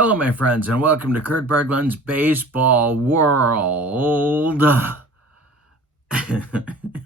Hello, my friends, and welcome to Kurt Berglund's Baseball World.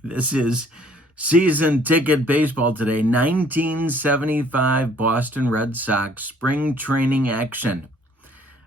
This is season ticket baseball today, 1975 Boston Red Sox spring training action.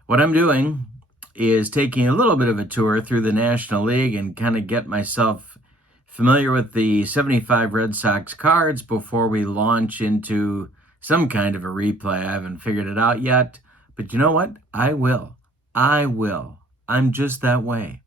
What I'm doing is taking a little bit of a tour through the National League and kind of get myself familiar with the 75 Red Sox cards before we launch into some kind of a replay. I haven't figured it out yet. But you know what? I will. I'm just that way.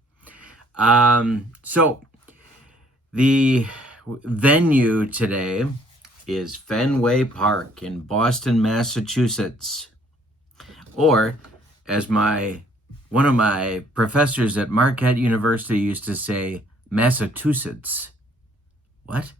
So the venue today is Fenway Park in Boston, Massachusetts. Or, as one of my professors at Marquette University used to say, Massachusetts. What?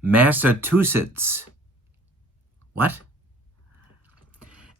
Massachusetts. What?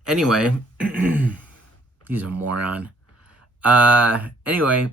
Anyway, he's a moron. Anyway,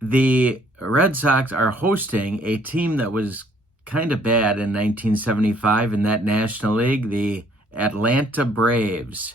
the Red Sox are hosting a team that was kind of bad in 1975 in that National League, the Atlanta Braves.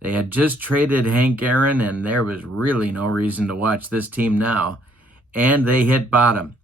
They had just traded Hank Aaron, and there was really no reason to watch this team now. And they hit bottom.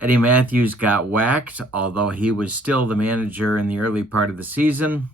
Eddie Matthews got whacked, although he was still the manager in the early part of the season.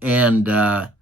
And I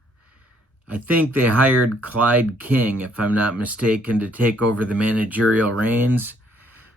think they hired Clyde King, if I'm not mistaken, to take over the managerial reins,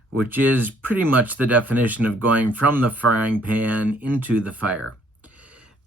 which is pretty much the definition of going from the frying pan into the fire.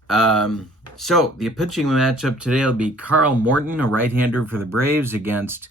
So the pitching matchup today will be Carl Morton, a right-hander for the Braves, against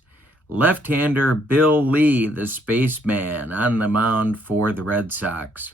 left-hander Bill Lee, the spaceman, on the mound for the Red Sox.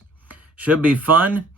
Should be fun.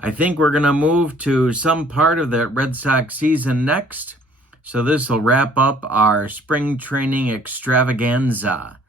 I think we're going to move to some part of the Red Sox season next. So this will wrap up our spring training extravaganza.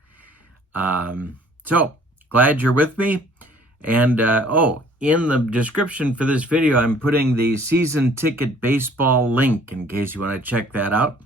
So glad you're with me. And, in the description for this video, I'm putting the season ticket baseball link in case you want to check that out.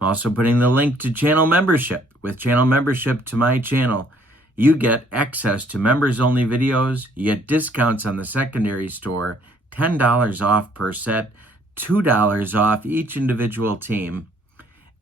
I'm also putting the link to channel membership. With channel membership to my channel, you get access to members-only videos, you get discounts on the secondary store, $10 off per set, $2 off each individual team,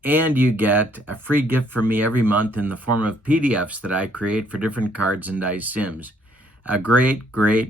and you get a free gift from me every month in the form of PDFs that I create for different cards and dice sims. A great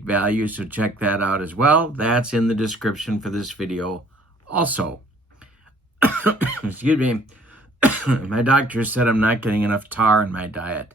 value, so check that out as well. That's in the description for this video also. Excuse me. My doctor said I'm not getting enough tar in my diet.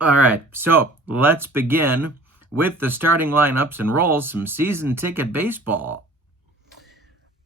All right, so let's begin with the starting lineups and roll some season ticket baseball.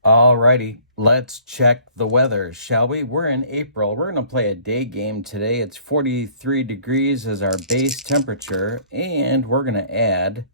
All righty, let's check the weather, shall we? We're in April. We're going to play a day game today. It's 43 degrees as our base temperature, and we're going to add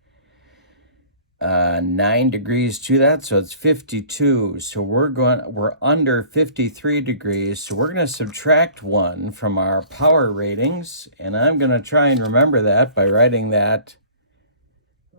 9 degrees to that, so it's 52. So we're under 53 degrees, so we're going to subtract 1 from our power ratings, and I'm going to try and remember that by writing that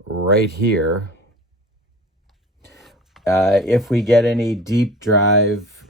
right here. If we get any deep drive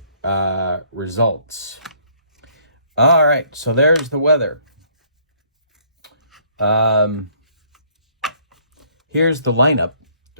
results. All right, so there's the weather. Here's the lineup.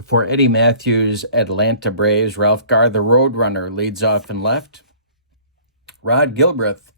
For Eddie Matthews' Atlanta Braves, Ralph Garr, the Roadrunner, leads off in left. Rod Gilbreth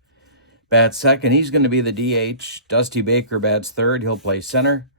bats second. He's going to be the DH. Dusty Baker bats third. He'll play center.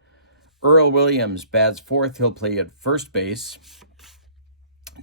Earl Williams bats fourth. He'll play at first base.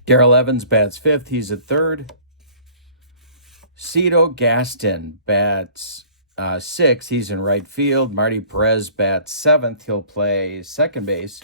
Darrell Evans bats fifth. He's at third. Cito Gaston bats sixth. He's in right field. Marty Perez bats seventh. He'll play second base.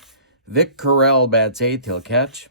Vic Carell bats eighth. He'll catch.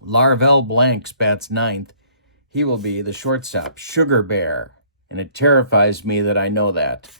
Larvell Blanks bats ninth. He will be the shortstop. Sugar Bear. And it terrifies me that I know that.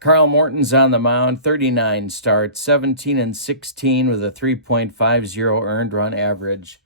Carl Morton's on the mound. 39 starts. 17-16 with a 3.50 earned run average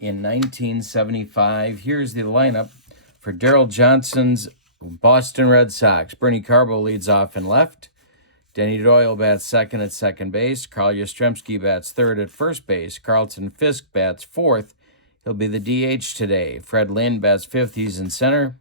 in 1975. Here's the lineup for Darrell Johnson's Boston Red Sox. Bernie Carbo leads off in left. Denny Doyle bats second at second base. Carl Yastrzemski bats third at first base. Carlton Fisk bats fourth. He'll be the DH today. Fred Lynn bats fifth. He's in center.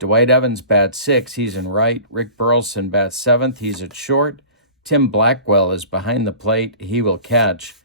Dwight Evans bats sixth. He's in right. Rick Burleson bats seventh. He's at short. Tim Blackwell is behind the plate. He will catch.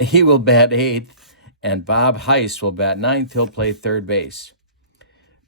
He will bat eighth. And Bob Heist will bat ninth. He'll play third base.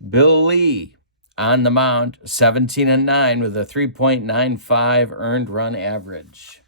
Bill Lee on the mound, 17-9 with a 3.95 earned run average.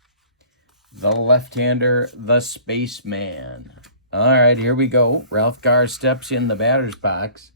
The left-hander, the spaceman. All right, here we go. Ralph Garr steps in the batter's box.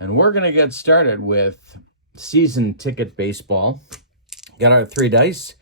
And we're going to get started with season ticket baseball. Got our 3 dice.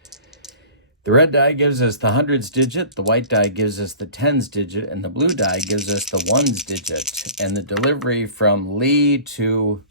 The red die gives us the hundreds digit, the white die gives us the tens digit, and the blue die gives us the ones digit. And the delivery from Lee to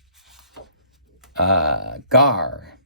Garr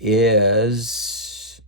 is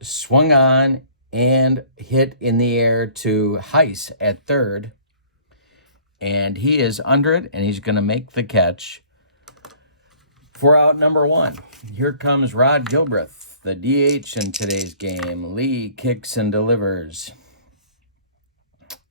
swung on and hit in the air to Heiss at third. And he is under it, and he's going to make the catch for out number 1. Here comes Rod Gilbreth, the DH in today's game. Lee kicks and delivers.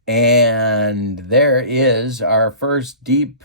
And there is our first deep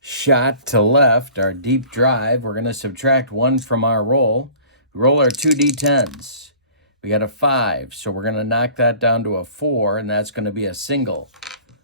shot to left, our deep drive. We're going to subtract 1 from our roll. We roll our 2 D10s. We got a 5, so we're going to knock that down to a 4, and that's going to be a single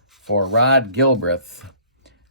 for Rod Gilbreth.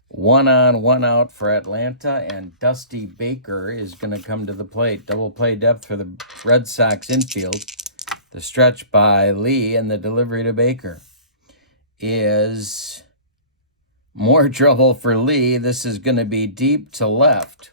1 on, 1 out for Atlanta, and Dusty Baker is going to come to the plate. Double play depth for the Red Sox infield. The stretch by Lee and the delivery to Baker is more trouble for Lee. This is going to be deep to left.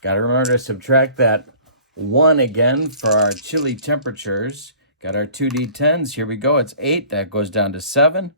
Got to remember to subtract that 1 again for our chilly temperatures. Got our 2 D10s. Here we go. It's 8. That goes down to 7.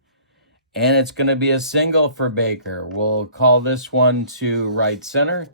And it's going to be a single for Baker. We'll call this one to right center.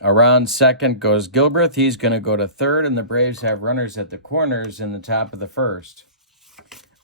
Around second goes Gilbreth. He's going to go to third, and the Braves have runners at the corners in the top of the first.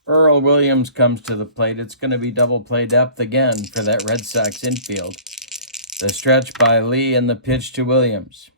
Earl Williams comes to the plate. It's going to be double play depth again for that Red Sox infield. The stretch by Lee and the pitch to Williams.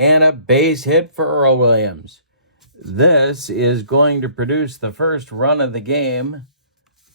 And a base hit for Earl Williams. This is going to produce the first run of the game.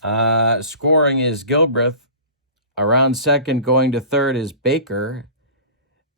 Scoring is Gilbreth. Around second, going to third is Baker.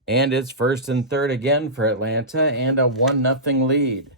And it's first and third again for Atlanta, and a 1-0 lead.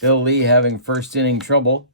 Bill Lee having first inning trouble.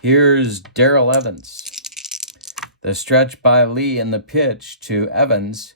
Here's Darrell Evans. The stretch by Lee and the pitch to Evans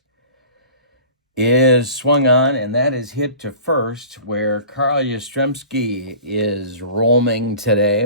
is swung on, and that is hit to first, where Carl Yastrzemski is roaming today.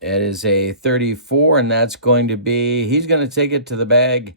It is a 34, and that's going to be, he's going to take it to the bag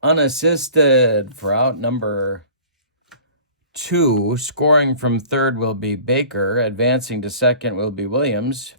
unassisted for out number 2. Scoring from third will be Baker. Advancing to second will be Williams.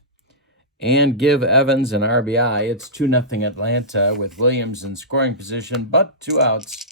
And give Evans an RBI. It's 2-0 Atlanta with Williams in scoring position, but 2 outs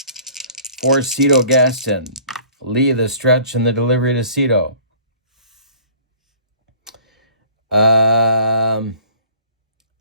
for Cito Gaston. Lee the stretch and the delivery to Cito. And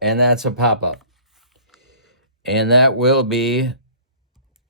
that's a pop-up. And that will be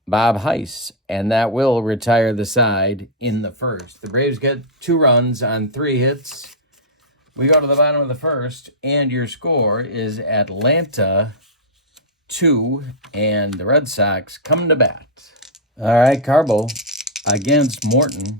Bob Heiss. And that will retire the side in the first. The Braves get 2 runs on 3 hits. We go to the bottom of the first, and your score is Atlanta 2, and the Red Sox come to bat. All right, Carbo against Morton.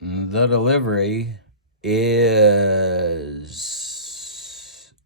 The delivery is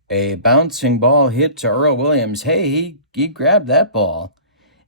a bouncing ball hit to Earl Williams. Hey, he grabbed that ball,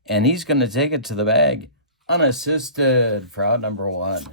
and he's going to take it to the bag unassisted for out number 1.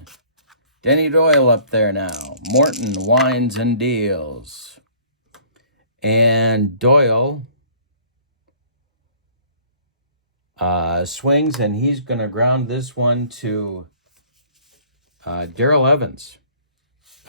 Denny Doyle up there now. Morton winds and deals. And Doyle swings, and he's going to ground this one to Darrell Evans.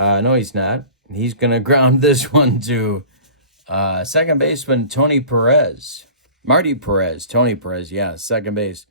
No, he's not. He's going to ground this one to second baseman Tony Perez. Marty Perez. Tony Perez, yeah, second base.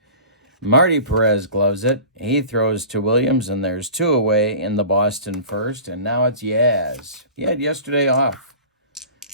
Marty Perez gloves it. He throws to Williams, and there's 2 away in the Boston first, and now it's Yaz. He had yesterday off.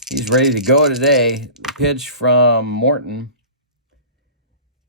He's ready to go today. The pitch from Morton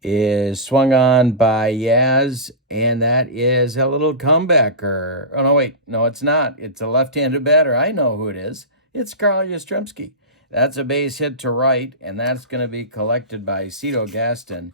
is swung on by Yaz, and that is a little comebacker. Oh, no, wait. No, it's not. It's a left-handed batter. I know who it is. It's Carl Yastrzemski. That's a base hit to right, and that's going to be collected by Cito Gaston.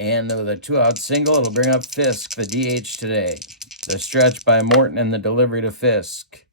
And with a 2-out single, it'll bring up Fisk, the DH today. The stretch by Morton and the delivery to Fisk.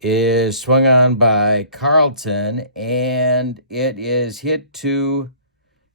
is swung on by Carlton, and it is hit to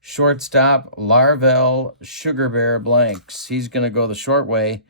shortstop Larvell Sugar Bear Blanks. He's going to go the short way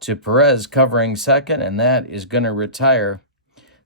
to Perez covering second, and that is going to retire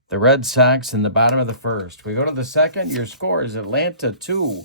the Red Sox in the bottom of the first. We go to the second. Your score is Atlanta 2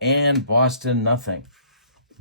and Boston nothing.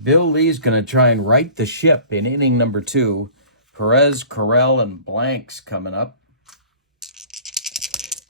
Bill Lee's going to try and right the ship in inning number 2. Perez, Correll, and Blanks coming up.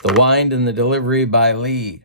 The wind and the delivery by Lee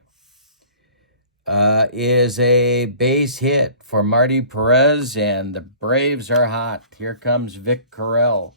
is a base hit for Marty Perez, and the Braves are hot. Here comes Vic Correll.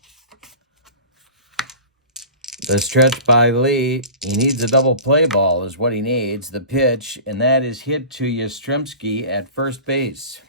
The stretch by Lee. He needs a double play ball is what he needs. The pitch, and that is hit to Yastrzemski at first base.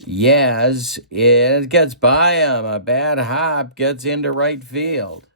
Yaz, it gets by him. A bad hop gets into right field.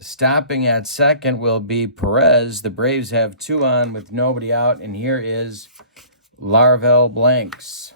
Stopping at second will be Perez. The Braves have 2 on with nobody out, and here is Larvell Blanks.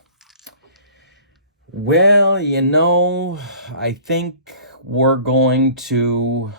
Well, you know, I think we're going to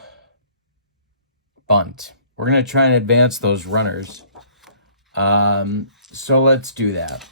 bunt. We're going to try and advance those runners. So let's do that.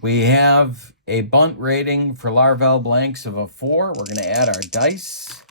We have a bunt rating for Larvell Blanks of a 4. We're going to add our dice.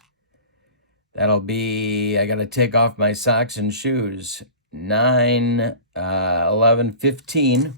That'll be, I got to take off my socks and shoes, 9, 11, 15.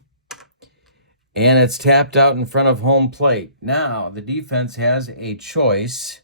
And it's tapped out in front of home plate. Now, the defense has a choice.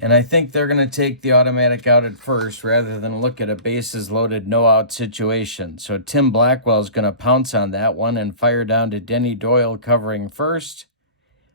And I think they're going to take the automatic out at first rather than look at a bases loaded no-out situation. So Tim Blackwell's going to pounce on that one and fire down to Denny Doyle covering first.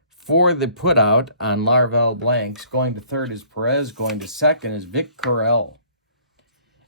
For the putout on Larvell Blanks, going to third is Perez, going to second is Vic Correll.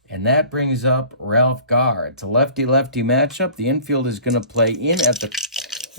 And that brings up Ralph Garr. It's a lefty-lefty matchup. The infield is going to play in at the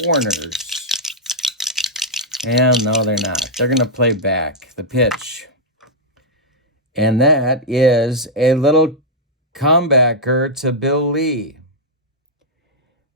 corners. And no, they're not. They're going to play back. The pitch. And that is a little comebacker to Bill Lee.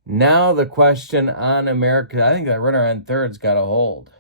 Now the question on America. I think that runner on third's got a hold.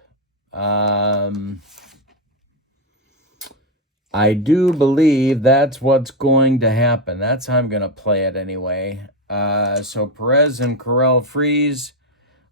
I do believe that's what's going to happen. That's how I'm going to play it anyway. So Perez and Correll freeze.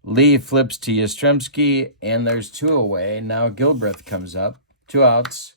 Lee flips to Yastrzemski, and there's 2 away. Now Gilbreth comes up. 2 outs.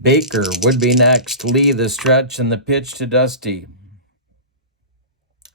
Baker would be next. Lee the stretch and the pitch to Dusty.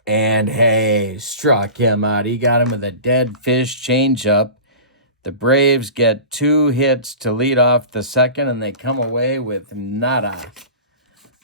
And hey, struck him out. He got him with a dead fish changeup. The Braves get 2 hits to lead off the second, and they come away with nada.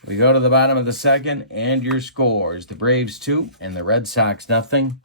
We go to the bottom of the second, and your scores. The Braves 2 and the Red Sox nothing.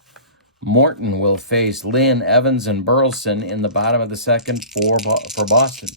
Morton will face Lynn, Evans, and Burleson in the bottom of the second for Boston.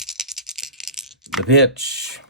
The pitch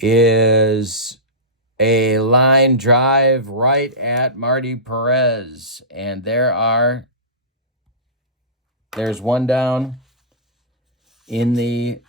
is a line drive right at Marty Perez. And there's 1 down in the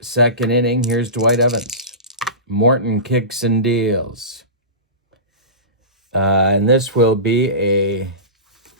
second inning. Here's Dwight Evans. Morton kicks and deals. And this will be a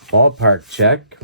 ballpark check.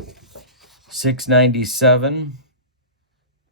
697.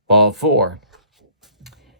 Ball 4.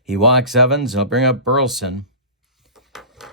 He walks Evans. He'll bring up Burleson.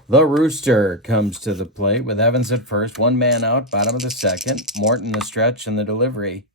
The Rooster comes to the plate with Evans at first. 1 man out, bottom of the second. Morton the stretch and the delivery.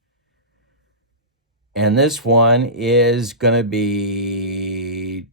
And this one is going to be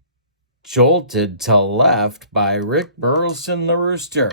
jolted to left by Rick Burleson, the Rooster.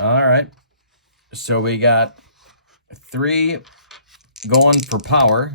All right. So we got 3 going for power.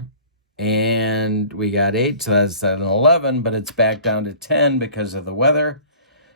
And we got 8, so that's an 11, but it's back down to 10 because of the weather.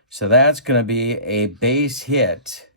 So that's going to be a base hit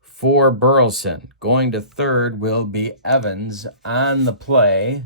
for Burleson. Going to third will be Evans on the play.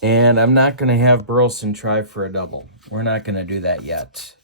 And I'm not going to have Burleson try for a double. We're not going to do that yet.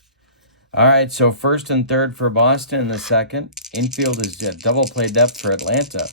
All right, so first and third for Boston in the second. Infield is double play depth for Atlanta.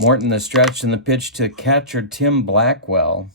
Morton the stretch and the pitch to catcher Tim Blackwell.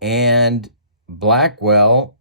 And Blackwell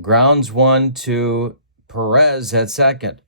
grounds one to Perez at second.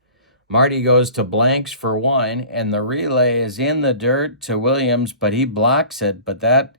Marty goes to blanks for one, and the relay is in the dirt to Williams, but he blocks it. But that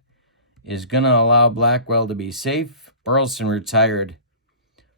is going to allow Blackwell to be safe. Burleson retired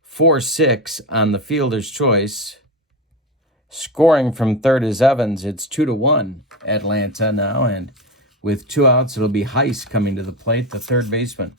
4-6 on the fielder's choice. Scoring from third is Evans. It's 2-1 Atlanta now, and with 2 outs, it'll be Heiss coming to the plate, the third baseman.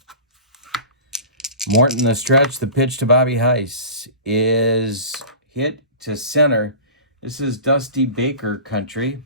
Morton the stretch. The pitch to Bobby Heiss is hit to center. This is Dusty Baker country.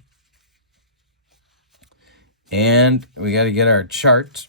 And we got to get our chart.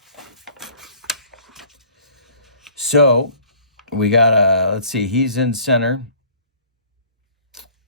So we got let's see, he's in center.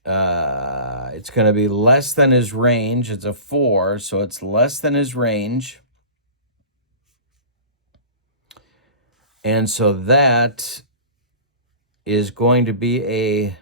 It's going to be less than his range. It's a 4, so it's less than his range. And so that is going to be a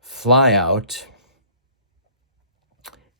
fly out.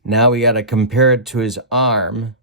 Now we got to compare it to his arm.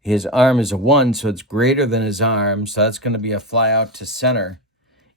His arm is a 1, so it's greater than his arm. So that's going to be a fly out to center.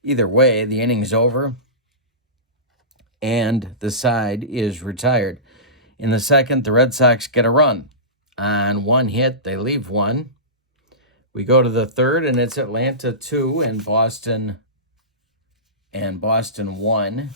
Either way, the inning's over. And the side is retired. In the second, the Red Sox get a run. On 1 hit, they leave 1. We go to the third, and it's Atlanta 2 and Boston 1.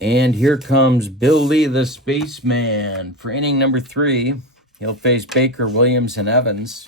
And here comes Bill Lee, the spaceman, for inning number 3. He'll face Baker, Williams, and Evans.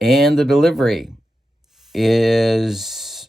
And the delivery is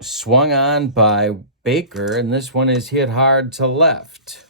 swung on by Baker, and this one is hit hard to left.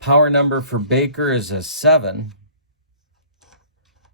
Power number for Baker is a 7.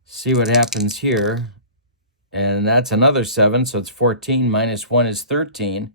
See what happens here. And that's another 7, so it's 14 minus 1 is 13.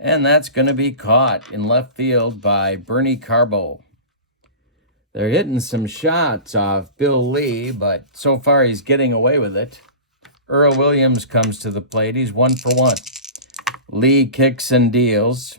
And that's going to be caught in left field by Bernie Carbo. They're hitting some shots off Bill Lee, but so far he's getting away with it. Earl Williams comes to the plate. He's 1 for 1. Lee kicks and deals.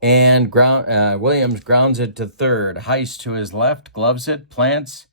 And Williams grounds it to third. Heiss to his left, gloves it, plants,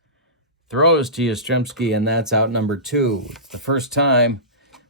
throws to Yastrzemski, and that's out number 2. It's the first time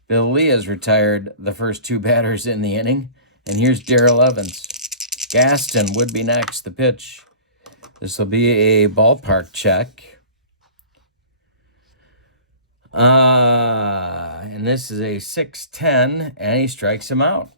Bill Lee has retired the first 2 batters in the inning. And here's Darrell Evans. Gaston would be next. The pitch. This will be a ballpark check. And this is a 6-10, and he strikes him out.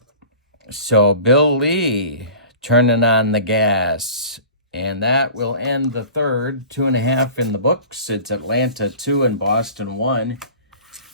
So Bill Lee turning on the gas. And that will end the third. 2.5 in the books. It's Atlanta 2 and Boston 1.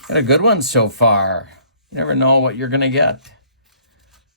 Got a good one so far. You never know what you're going to get.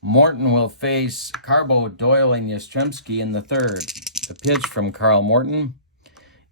Morton will face Carbo, Doyle, and Yastrzemski in the third. The pitch from Carl Morton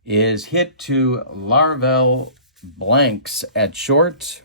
is hit to Larvel Blanks at short.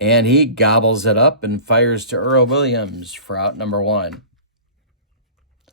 And he gobbles it up and fires to Earl Williams for out number 1.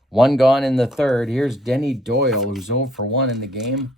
1 gone in the third. Here's Denny Doyle, who's 0 for 1 in the game.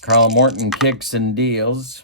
Carl Morton kicks and deals.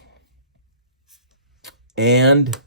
And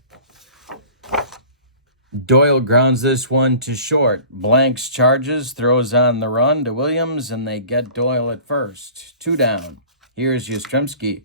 Doyle grounds this one to short. Blanks charges, throws on the run to Williams, and they get Doyle at first. 2 down. Here's Yastrzemski.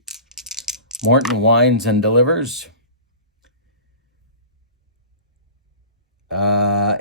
Morton winds and delivers.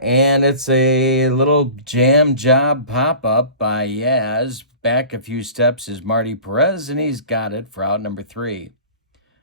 And it's a little jam job pop-up by Yaz. Back a few steps is Marty Perez, and he's got it for out number 3.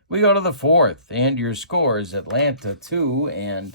We go to the fourth, and your scores, Atlanta 2 and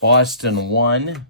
Boston 1.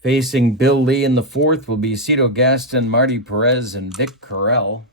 Facing Bill Lee in the fourth will be Cito Gaston, Marty Perez, and Vic Carell.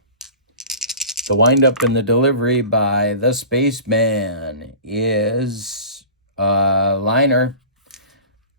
The windup and the delivery by the spaceman is a liner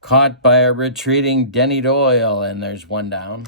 caught by a retreating Denny Doyle, and there's 1 down.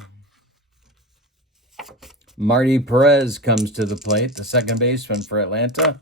Marty Perez comes to the plate, the second baseman for Atlanta.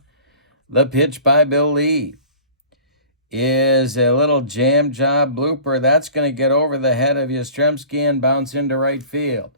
The pitch by Bill Lee is a little jam job blooper. That's going to get over the head of Yastrzemski and bounce into right field.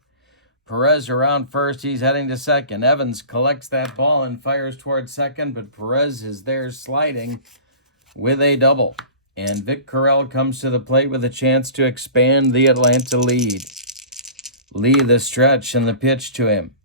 Perez around first. He's heading to second. Evans collects that ball and fires towards second, but Perez is there sliding with a double. And Vic Carell comes to the plate with a chance to expand the Atlanta lead. Lee, the stretch, and the pitch to him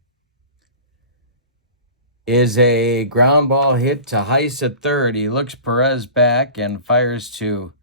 is a ground ball hit to Heiss at third. He looks Perez back and fires to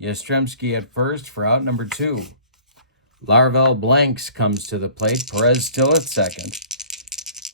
Yastrzemski at first for out number 2. Larvel Blanks comes to the plate. Perez still at second.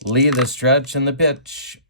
Lee, the stretch, and the pitch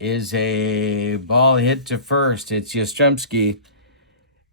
is a ball hit to first. It's Yastrzemski,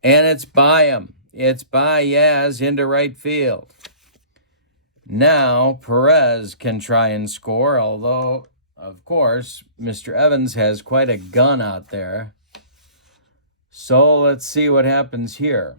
and it's by him. It's by Yaz into right field. Now Perez can try and score, although, of course, Mr. Evans has quite a gun out there. So let's see what happens here.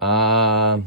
Yeah,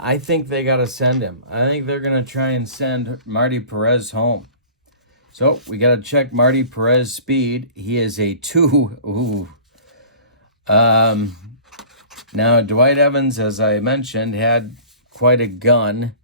I think they got to send him. I think they're going to try and send Marty Perez home. So we got to check Marty Perez's speed. He is a 2. Ooh. Now, Dwight Evans, as I mentioned, had quite a gun.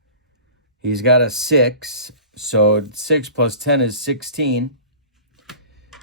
He's got a 6. So 6 plus 10 is 16.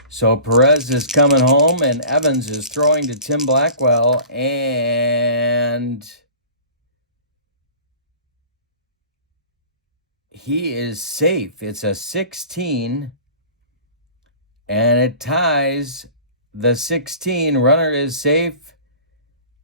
So Perez is coming home, and Evans is throwing to Tim Blackwell, and he is safe. It's a 16, and it ties the 16. Runner is safe,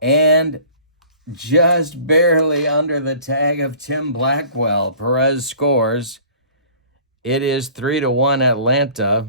and just barely under the tag of Tim Blackwell. Perez scores. It is 3-1 Atlanta.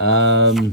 Now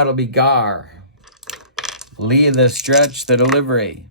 it'll be Gar. Lee, the stretch, the delivery.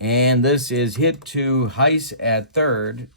And this is hit to Heiss at third.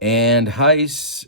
And Heiss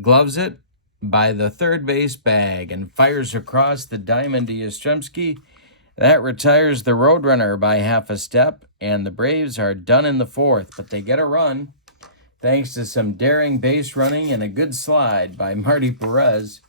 gloves it by the third base bag and fires across the diamond to Yastrzemski. That retires the Roadrunner by half a step, and the Braves are done in the fourth, but they get a run thanks to some daring base running and a good slide by Marty Perez.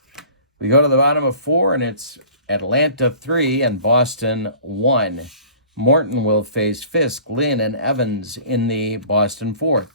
We go to the bottom of 4, and it's Atlanta 3 and Boston 1. Morton will face Fisk, Lynn, and Evans in the Boston fourth.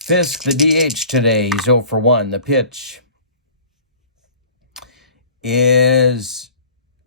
Fisk, the DH today, he's 0 for 1. The pitch is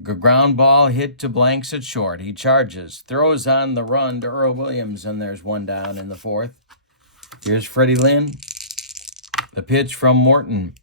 a ground ball hit to Blanks at short. He charges, throws on the run to Earl Williams, and there's one down in the fourth. Here's Freddie Lynn. The pitch from Morton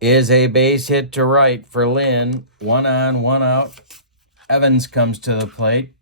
is a base hit to right for Lynn. 1 on, 1 out. Evans comes to the plate.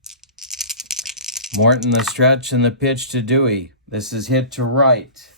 Morton the stretch and the pitch to Dewey. This is hit to right.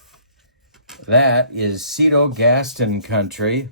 That is Cito Gaston country.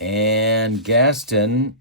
And Gaston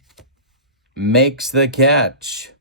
makes the catch.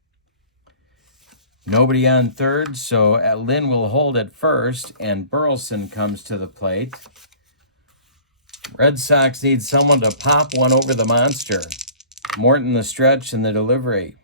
Nobody on third, so Lynn will hold at first, and Burleson comes to the plate. Red Sox need someone to pop one over the monster. Morton the stretch and the delivery.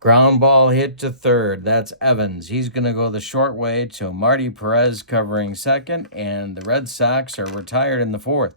Ground ball hit to third. That's Evans. He's going to go the short way to Marty Perez covering second, and the Red Sox are retired in the fourth.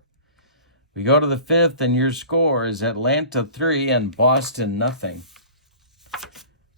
We go to the fifth, and your score is Atlanta 3 and Boston 0.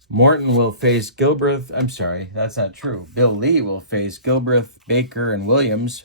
Morton will face Gilbreth. I'm sorry, that's not true. Bill Lee will face Gilbreth, Baker, and Williams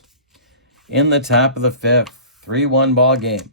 in the top of the fifth. 3-1 ball game.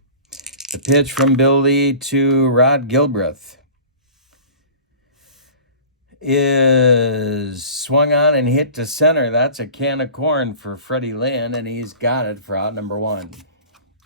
The pitch from Bill Lee to Rod Gilbreth is swung on and hit to center. That's a can of corn for Freddie Lynn, and he's got it for out number 1.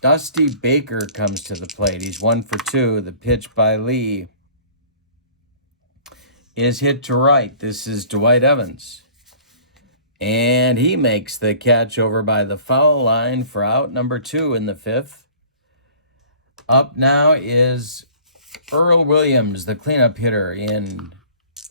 Dusty Baker comes to the plate. He's 1 for 2. The pitch by Lee is hit to right. This is Dwight Evans. And he makes the catch over by the foul line for out number 2 in the fifth. Up now is Earl Williams, the cleanup hitter in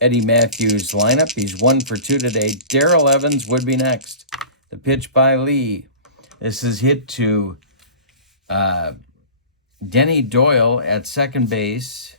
Eddie Matthews' lineup. He's 1 for 2 today. Darrell Evans would be next. The pitch by Lee. This is hit to Denny Doyle at second base,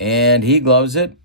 and he gloves it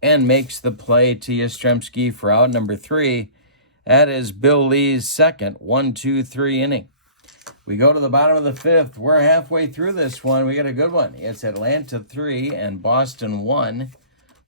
and makes the play to Yastrzemski for out number 3. That is Bill Lee's second 1-2-3 inning. We go to the bottom of the fifth. We're halfway through this one. We got a good one. It's Atlanta 3 and Boston 1.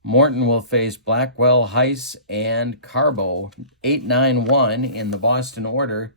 Morton will face Blackwell, Heiss, and Carbo. 8-9-1 in the Boston order.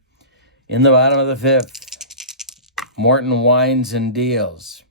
In the bottom of the fifth, Morton winds and deals.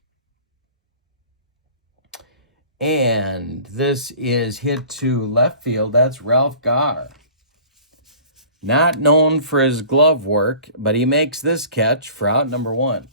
And this is hit to left field. That's Ralph Garr. Not known for his glove work, but he makes this catch for out number 1.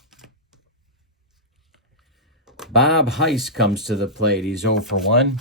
Bob Heiss comes to the plate. He's 0 for 1.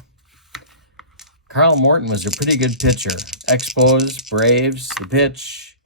Carl Morton was a pretty good pitcher. Expos, Braves, the pitch.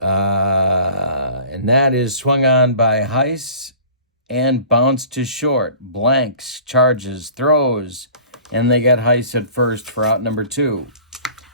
And that is swung on by Heiss and bounced to short. Blanks, charges, throws, and they get Heiss at first for out number 2.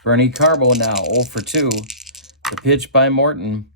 Bernie Carbo now 0 for 2. The pitch by Morton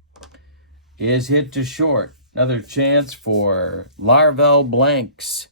is hit to short. Another chance for Larvell Blanks.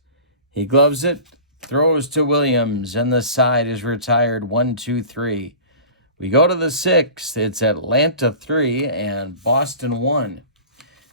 He gloves it, throws to Williams, and the side is retired 1-2-3. We go to the sixth. It's Atlanta 3 and Boston 1.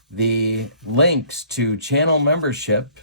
The links to channel membership,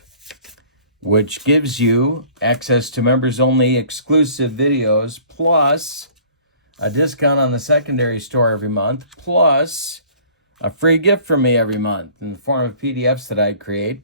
which gives you access to members-only exclusive videos, plus a discount on the secondary store every month, plus a free gift from me every month in the form of PDFs that I create.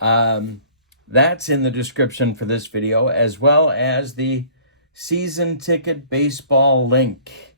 That's in the description for this video, as well as the season ticket baseball link.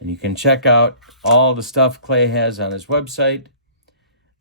And you can check out all the stuff Clay has on his website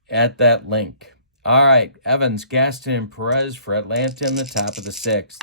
at that link. All right, Evans, Gaston, and Perez for Atlanta in the top of the sixth.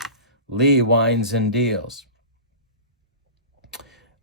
Lee winds and deals.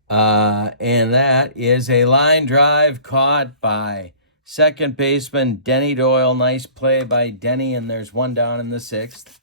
And that is a line drive caught by second baseman Denny Doyle. Nice play by Denny, and there's one down in the sixth.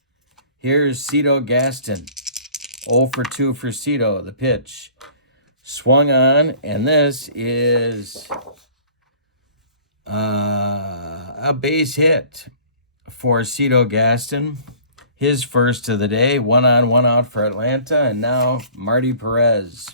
Here's Cito Gaston. 0 for 2 for Cito. The pitch swung on, and this is a base hit for Cito Gaston. His first of the day. 1 on, 1 out for Atlanta, and now Marty Perez.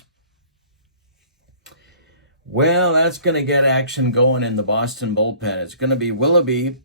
Well, that's going to get action going in the Boston bullpen. It's going to be Willoughby,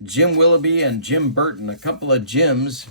Jim Willoughby, and Jim Burton. A couple of Jims.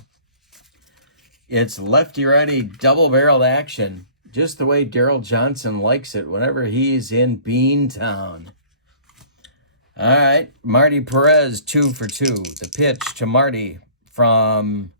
It's lefty-righty double-barreled action, just the way Daryl Johnson likes it whenever he's in Beantown. All right, Marty Perez, 2 for 2. The pitch to Marty from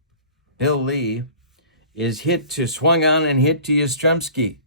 Bill Lee is swung on and hit to Yastrzemski.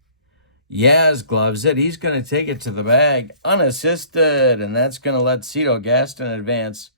Yaz gloves it. He's going to take it to the bag unassisted, and that's going to let Cito Gaston advance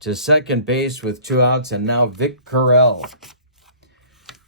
to second base with 2 outs, and now Vic Correll.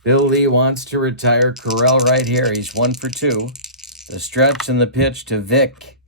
Bill Lee wants to retire Correll right here. He's 1 for 2. The stretch and the pitch to Vic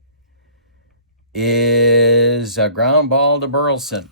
is a ground ball to Burleson.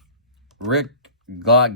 Rick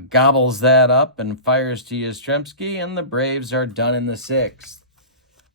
gobbles that up and fires to Yastrzemski, and the Braves are done in the sixth.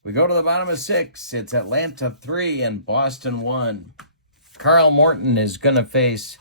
We go to the bottom of 6. It's Atlanta 3 and Boston 1. Carl Morton is going to face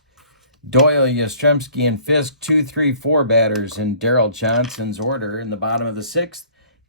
Doyle, Yastrzemski, and Fisk, 2, 3, 4 batters in Daryl Johnson's order. In the bottom of the 6th,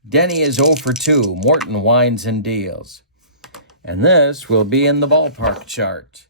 Denny is 0 for 2. Morton winds and deals. And this will be in the ballpark chart.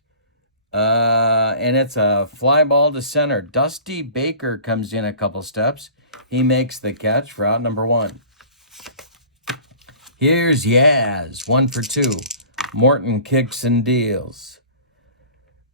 And it's a fly ball to center. Dusty Baker comes in a couple steps. He makes the catch for out number 1. Here's Yaz, 1 for 2. Morton kicks and deals.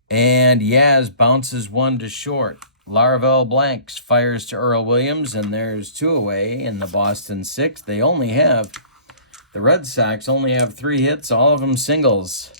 And Yaz bounces one to short. Larvell Blanks fires to Earl Williams, and there's 2 away in the Boston 6th. The Red Sox only have 3 hits, all of them singles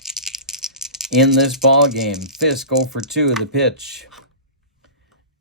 in this ball game. Fisk 0 for 2. The pitch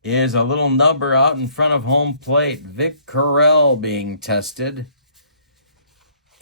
is a little nubber out in front of home plate. Vic Correll being tested.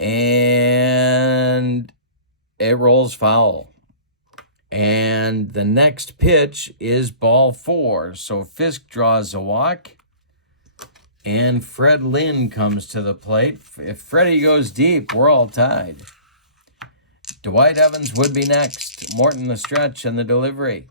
And it rolls foul. And the next pitch is ball 4. So Fisk draws a walk. And Fred Lynn comes to the plate. If Freddie goes deep, we're all tied. Dwight Evans would be next. Morton the stretch and the delivery.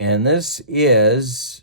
And this is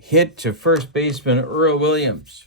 hit to first baseman Earl Williams.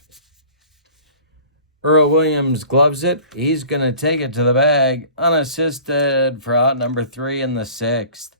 Earl Williams gloves it. He's going to take it to the bag, unassisted for out number 3 in the 6th.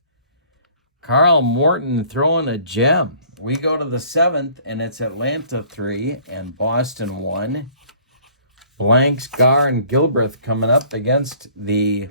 Carl Morton throwing a gem. We go to the 7th, and it's Atlanta 3 and Boston 1. Blanks, Gar, and Gilbreth coming up against the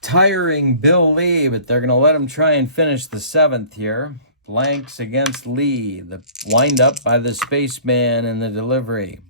tiring Bill Lee, but they're going to let him try and finish the 7th here. Blanks against Lee. The wind up by the spaceman in the delivery.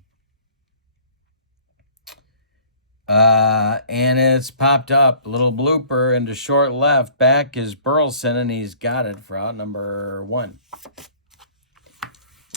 And it's popped up. A little blooper into short left. Back is Burleson, and he's got it for out number 1.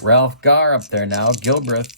Ralph Gar up there now. Gilbreth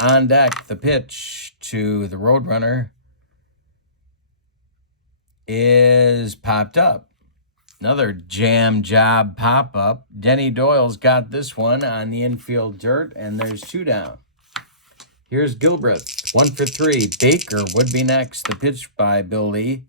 on deck. The pitch to the Roadrunner is popped up. Another jam job pop-up. Denny Doyle's got this one on the infield dirt, and there's 2 down. Here's Gilbreth, 1 for 3. Baker would be next. The pitch by Bill Lee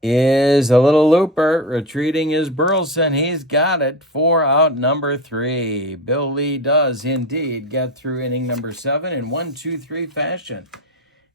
is a little looper. Retreating is Burleson. He's got it for out number 3. Bill Lee does indeed get through inning number 7 in 1-2-3 fashion.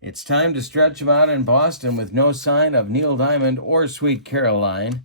It's time to stretch him out in Boston with no sign of Neil Diamond or Sweet Caroline.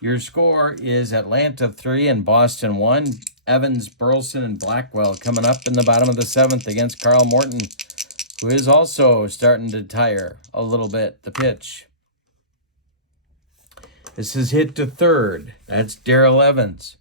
Your score is Atlanta 3 and Boston 1. Evans, Burleson, and Blackwell coming up in the bottom of the 7th against Carl Morton, who is also starting to tire a little bit. The pitch. This is hit to third. That's Darrell Evans.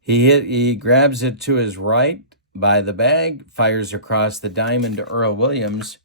He grabs it to his right by the bag, fires across the diamond to Earl Williams,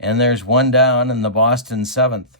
and there's 1 down in the Boston 7th.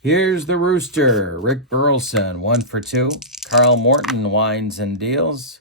Here's the Rooster, Rick Burleson, 1 for 2. Carl Morton winds and deals.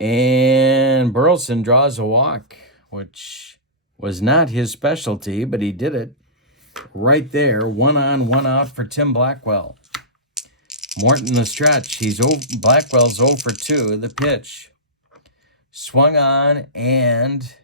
And Burleson draws a walk, which was not his specialty, but he did it right there. 1 on, 1 out for Tim Blackwell. Morton the stretch. Blackwell's 0 for 2. The pitch. Swung on, and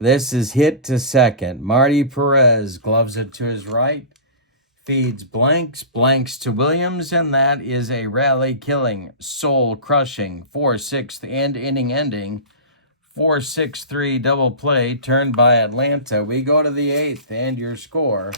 this is hit to second. Marty Perez gloves it to his right. Feeds blanks to Williams, and that is a rally-killing, soul-crushing 4-6th and inning-ending 4-6-3 double play turned by Atlanta. We go to the 8th, and your score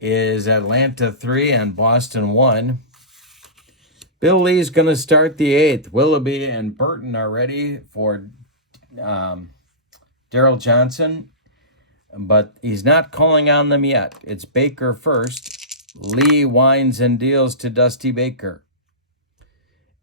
is Atlanta 3 and Boston 1. Bill Lee's going to start the 8th. Willoughby and Burton are ready for Darrell Johnson, but he's not calling on them yet. It's Baker first. Lee winds and deals to Dusty Baker.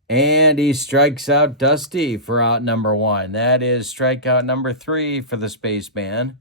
And he strikes out Dusty for out number 1. That is strikeout number 3 for the spaceman.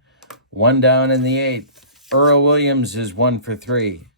1 down in the 8th. Earl Williams is 1 for 3.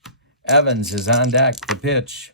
Evans is on deck. The pitch.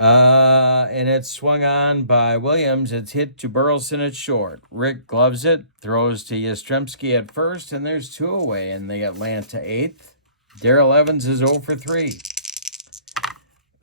And it's swung on by Williams. It's hit to Burleson at short. Rick gloves it, throws to Yastrzemski at first, and there's 2 away in the Atlanta 8th. Darrell Evans is 0 for 3.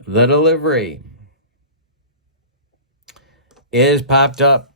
The delivery is popped up.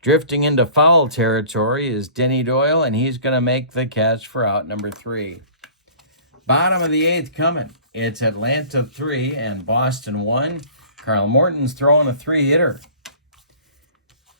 Drifting into foul territory is Denny Doyle, and he's going to make the catch for out number 3. Bottom of the 8th coming. It's Atlanta 3 and Boston 1. Carl Morton's throwing a 3-hitter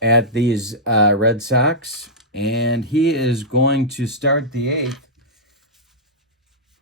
at these Red Sox, and he is going to start the 8th.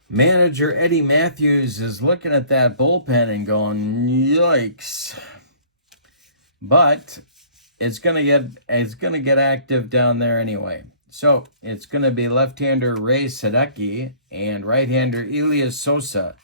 Manager Eddie Matthews is looking at that bullpen and going, yikes. But it's gonna get active down there anyway. So it's gonna be left-hander Ray Sadecki and right-hander Elias Sosa.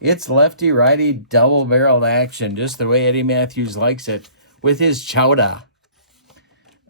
It's lefty-righty double-barreled action, just the way Eddie Matthews likes it, with his chowder.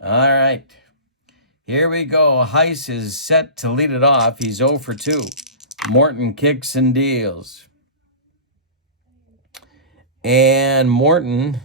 All right, here we go. Heiss is set to lead it off. He's 0 for 2. Morton kicks and deals. And Morton,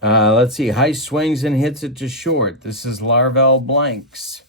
let's see, Heiss swings and hits it to short. This is Larvell Blanks.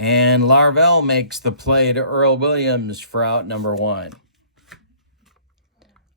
And Larvell makes the play to Earl Williams for out number 1.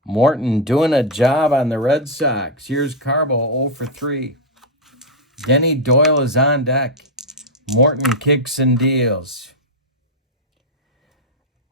Morton doing a job on the Red Sox. Here's Carbo, 0 for 3. Denny Doyle is on deck. Morton kicks and deals.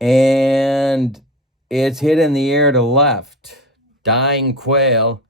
And It's hit in the air to left. Dying Quail.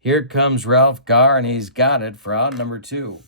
Here comes Ralph Garr, and he's got it for out number 2.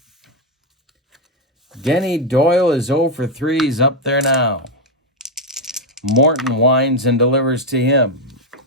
Denny Doyle is 0 for 3. He's up there now. Morton winds and delivers to him.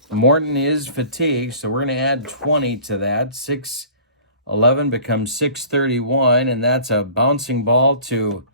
Morton is fatigued, so we're going to add 20 to that. 611 becomes 631, and that's a bouncing ball to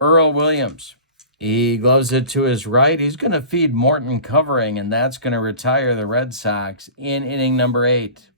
Earl Williams. He gloves it to his right. He's going to feed Morton covering, and that's going to retire the Red Sox in inning number 8.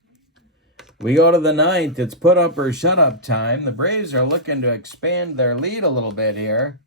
We go to the 9th. It's put up or shut up time. The Braves are looking to expand their lead a little bit here.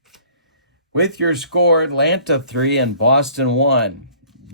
With your score, Atlanta 3 and Boston 1.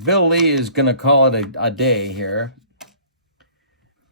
Bill Lee is going to call it a day here.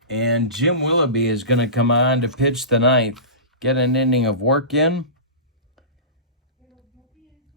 And Jim Willoughby is going to come on to pitch the 9th. Get an inning of work in.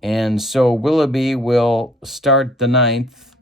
And so Willoughby will start the 9th.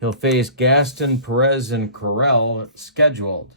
He'll face Gaston, Perez, and Correll scheduled.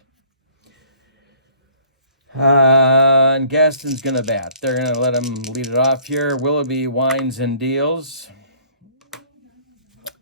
And Gaston's going to bat. They're going to let him lead it off here. Willoughby winds and deals.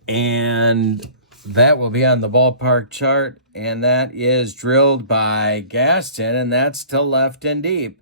And that will be on the ballpark chart. And that is drilled by Gaston, and that's to left and deep.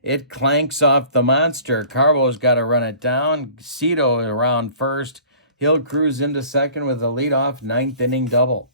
It clanks off the monster. Carbo's got to run it down. Cito around first. He'll cruise into second with a leadoff 9th inning double.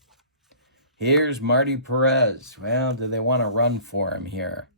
Here's Marty Perez. Well, do they want to run for him here?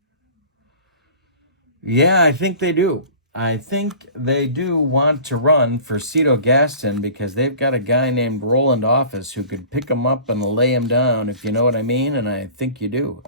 Yeah, I think they do. I think they do want to run for Cito Gaston because they've got a guy named Roland Office who could pick him up and lay him down, if you know what I mean, and I think you do.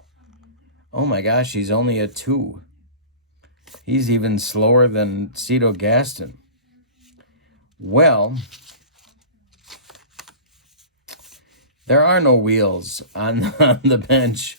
Oh my gosh, he's only a 2. He's even slower than Cito Gaston. Well, there are no wheels on the bench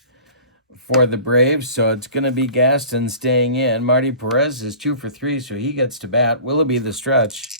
for the Braves, so it's going to be Gaston staying in. Marty Perez is 2 for 3, so he gets to bat. Willoughby the stretch.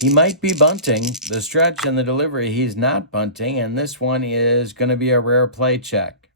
He might be bunting. The stretch and the delivery, he's not bunting, and this one is going to be a rare play check.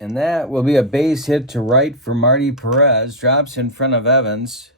And that will be a base hit to right for Marty Perez. Drops in front of Evans.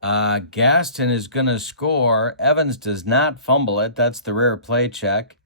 Gaston is going to score. Evans does not fumble it. That's the rare play check.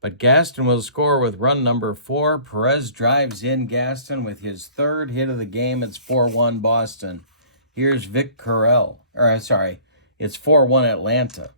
But Gaston will score with run number 4. Perez drives in Gaston with his 3rd hit of the game. It's 4-1 Boston. Here's Vic Correll. It's 4-1 Atlanta.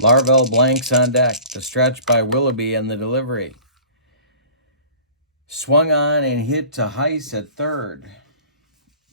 Larvell blanks on deck. The stretch by Willoughby and the delivery. Swung on and hit to Heiss at 3rd.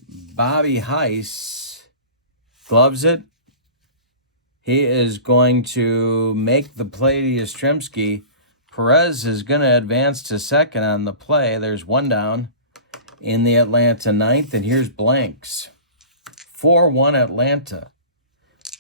Bobby Heiss gloves it. He is going to make the play to Yastrzemski. Perez is going to advance to second on the play. There's one down in the Atlanta 9th, and here's blanks. 4-1 Atlanta.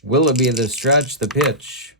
Willoughby the stretch. The pitch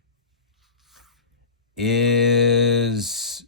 is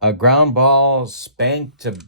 a ground ball spanked to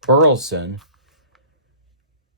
Burleson.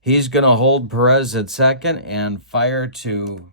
He's going to hold Perez at second and fire to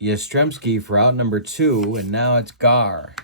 Yastrzemski for out number 2, and now it's Garr.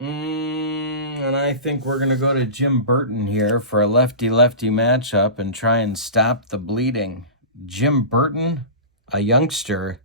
And I think we're going to go to Jim Burton here for a lefty-lefty matchup and try and stop the bleeding. Jim Burton, a youngster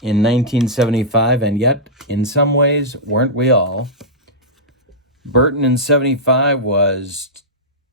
in 1975, and yet, in some ways, weren't we all? Burton in 75 was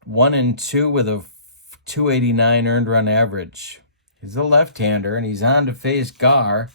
1-2 with a 289 earned run average. He's a left-hander, and he's on to face Garr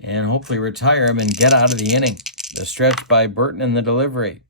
and hopefully retire him and get out of the inning. The stretch by Burton in the delivery.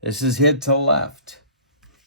This is hit to left.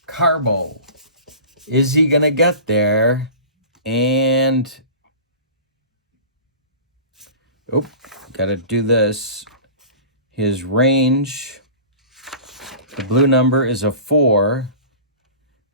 Carbo. Is he going to get there? And got to do this. His range, the blue number is a 4.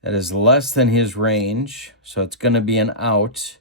That is less than his range, so it's going to be an out.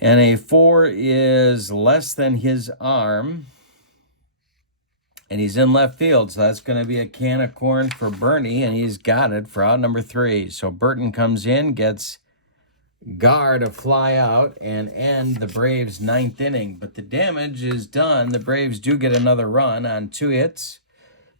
And a 4 is less than his arm. And he's in left field, so that's going to be a can of corn for Bernie, and he's got it for out number 3. So Burton comes in, gets Garr to fly out and end the Braves' 9th inning. But the damage is done. The Braves do get another run on 2 hits.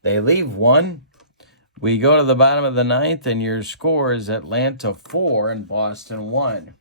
They leave one We go to the bottom of the ninth, and your score is Atlanta 4 and Boston 1.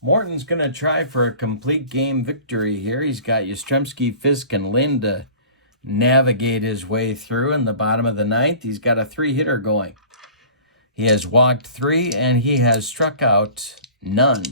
Morton's going to try for a complete game victory here. He's got Yastrzemski, Fisk, and Lynn to navigate his way through in the bottom of the ninth. He's got a 3-hitter going. He has walked 3, and he has struck out none.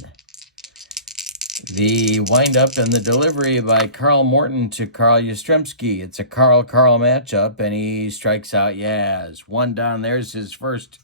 The windup and the delivery by Carl Morton to Carl Yastrzemski. It's a Carl-Carl matchup, and he strikes out Yaz. 1 down. There's his first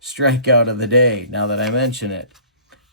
strikeout of the day, now that I mention it.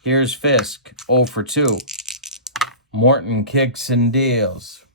Here's Fisk, 0 for 2. Morton kicks and deals.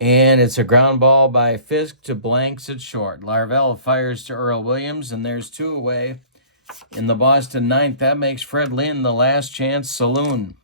And it's a ground ball by Fisk to Blanks at short. Larvell fires to Earl Williams, and there's 2 away. In the Boston ninth, that makes Fred Lynn the last chance saloon.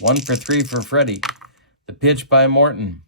1 for 3 for Freddie. The pitch by Morton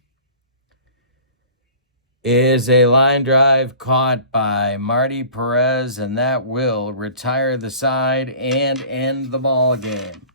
is a line drive caught by Marty Perez, and that will retire the side and end the ball game.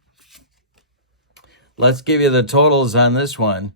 Let's give you the totals on this one.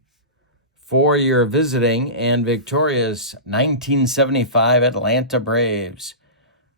For your visiting and victorious 1975 Atlanta Braves.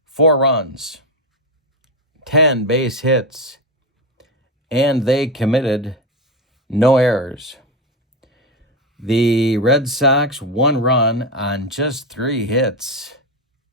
4 runs. 10 base hits, and they committed no errors. The Red Sox 1 run on just 3 hits,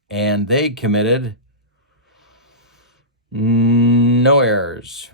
and they committed no errors.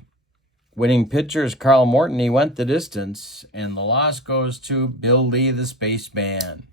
Winning pitcher is Carl Morton. He went the distance, and the loss goes to Bill Lee, the spaceman.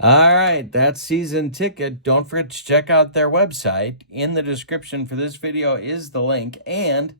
All right, that's Season Ticket. Don't forget to check out their website. In the description for this video is the link, and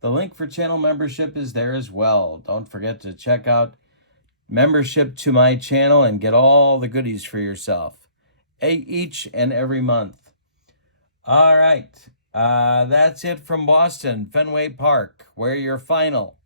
the link for channel membership is there as well. Don't forget to check out membership to my channel and get all the goodies for yourself each and every month. All right, that's it from Boston, Fenway Park, where your final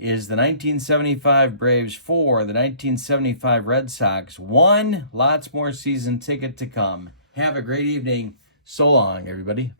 is the 1975 Braves 4, the 1975 Red Sox 1. Lots more Season Ticket to come. Have a great evening. So long, everybody.